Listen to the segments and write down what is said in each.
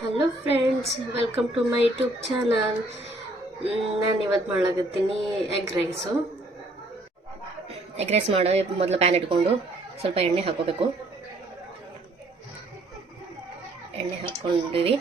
Hello friends, welcome to my YouTube channel. ನಾನು ಇವತ್ತು ಮಾಡಾಕತ್ತೀನಿ egg rice ಮಾಡೋ ಮೊದಲು ಪ್ಯಾನ್ ಇಟ್ಕೊಂಡು ಸ್ವಲ್ಪ ಎಣ್ಣೆ ಹಾಕೋಬೇಕು. ಎಣ್ಣೆ ಹಾಕ್ಕೊಂಡಿರಿ,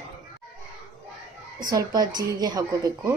ಸ್ವಲ್ಪ ಜೀರಿಗೆ ಹಾಕೋಬೇಕು.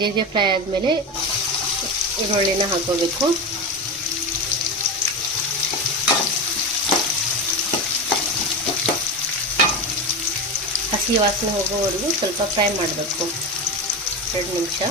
ಜೀರಿಗೆ ಫ್ರೈ ಆದಮೇಲೆ ಈರುಳ್ಳಿನ ಹಾಕೋಬೇಕು. ಹಸಿ ವಾಸನೆ ಹೋಗೋವರೆಗೂ ಸ್ವಲ್ಪ ಫ್ರೈ ಮಾಡಬೇಕು, 2 ನಿಮಿಷ.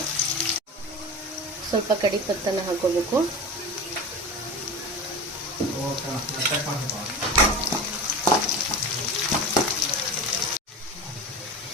ಸ್ವಲ್ಪ ಕಡಿ ಪತ್ತನ ಹಾಕೋಬೇಕು.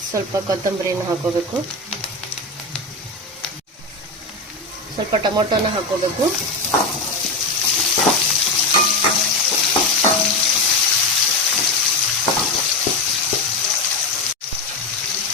ಸ್ವಲ್ಪ ಕೊತ್ತಂಬರಿನ ಹಾಕೋಬೇಕು. ಸ್ವಲ್ಪ ಟೊಮೊಟೊನ ಹಾಕೋಬೇಕು.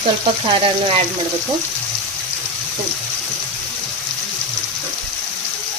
ಸ್ವಲ್ಪ ಖಾರನ ಆ್ಯಡ್ ಮಾಡಬೇಕು.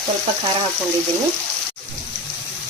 ಸ್ವಲ್ಪ ಖಾರ ಹಾಕ್ಕೊಂಡಿದ್ದೀನಿ.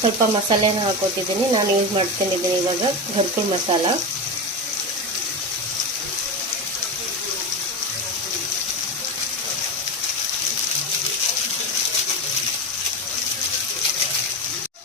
ಸ್ವಲ್ಪ ಮಸಾಲೆನ ಹಾಕೋತಿದ್ದೀನಿ. ನಾನು ಯೂಸ್ ಮಾಡ್ಕೊಂಡಿದ್ದೀನಿ ಇವಾಗ ಘರ್ಕುಲ್ ಮಸಾಲ.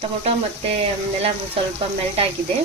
ಟೊಮೊಟೊ ಮತ್ತು ಎಲ್ಲ ಸ್ವಲ್ಪ ಮೆಲ್ಟ್ ಆಗಿದೆ.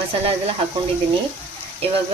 ಮಸಾಲ ಅದೆಲ್ಲ ಹಾಕ್ಕೊಂಡಿದ್ದೀನಿ. ಇವಾಗ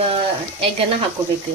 ಎಗ್ಗನ್ನು ಹಾಕೋಬೇಕು.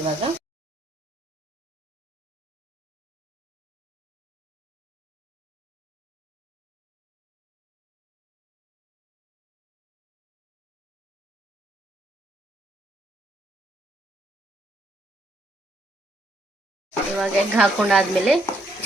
ಇವಾಗ ಎಗ್ ಹಾಕೊಂಡಾದ್ಮೇಲೆ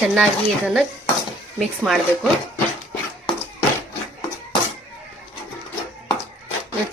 ಚೆನ್ನಾಗಿ ಇದನ್ನು ಮಿಕ್ಸ್ ಮಾಡಬೇಕು.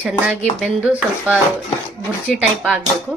ಚೆನ್ನಾಗಿ ಬೆಂದು ಸ್ವಲ್ಪ ಬುರ್ಜಿ ಟೈಪ್ ಆಗಬೇಕು.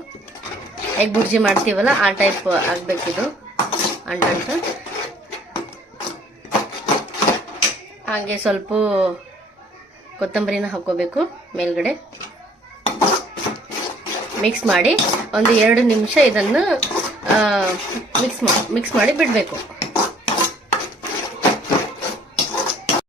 ಎಗ್ ಬುರ್ಜಿ ಮಾಡ್ತೀವಲ್ಲ ಆ ಟೈಪ್ ಆಗಬೇಕಿದು, ಅಂಟಂಟ. ಹಾಗೆ ಸ್ವಲ್ಪ ಕೊತ್ತಂಬರಿನ ಹಾಕೋಬೇಕು ಮೇಲ್ಗಡೆ. ಮಿಕ್ಸ್ ಮಾಡಿ ಒಂದು 2 ನಿಮಿಷ ಇದನ್ನು ಮಿಕ್ಸ್ ಮಾಡಿ ಬಿಡಬೇಕು.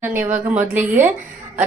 ನಾನು ಇವಾಗ ಮೊದಲಿಗೆ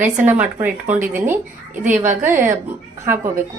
ರೈಸನ್ನು ಮಾಡ್ಕೊಂಡು ಇಟ್ಕೊಂಡಿದ್ದೀನಿ. ಇದು ಇವಾಗ ಹಾಕೋಬೇಕು.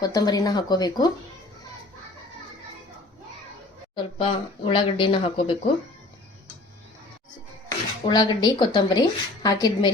ಕೊತ್ತಂಬರಿನ ಹಾಕೋಬೇಕು. ಸ್ವಲ್ಪ ಉಳ್ಳಾಗಡ್ಡಿನ ಹಾಕೋಬೇಕು. ಉಳ್ಳಾಗಡ್ಡಿ ಕೊತ್ತಂಬರಿ ಹಾಕಿದ್ಮೇಲೆ